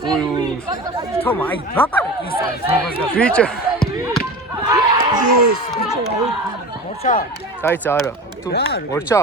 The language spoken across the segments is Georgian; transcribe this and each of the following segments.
თომა, აი, ლაპარაკ ის არის, ბიჭო. ეს, ბიჭო, მორჩა. დაიცა არა. თუ მორჩა.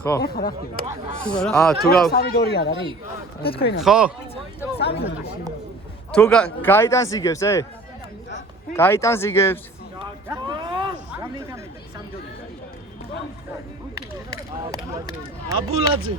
ხო. თუ სამი დორი არ არის? თქვენ. ხო. თუ გაიტანს იგებს, გაიტანს იგებს. აბულაძე.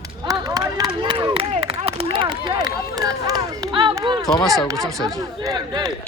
თომას აგუცემ საჭი.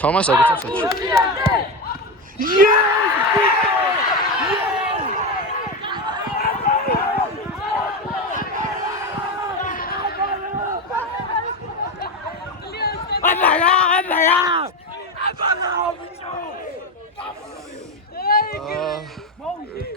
თომას აგუცემ საჭი.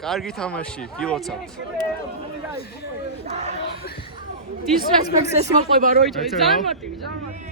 კარგი თამაში, გილოცავთ. Disrespects ეს მოყვება როიჭო, ძალიან მარტივი, ძალიან მარტივი.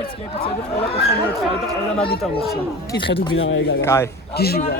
ერთ კეპიცები ყველა კოხანო და ყველა მაგიტა მოხსნა. კითხე თუ გინდა ეგ აგა. კაი. გიჟი ვარ.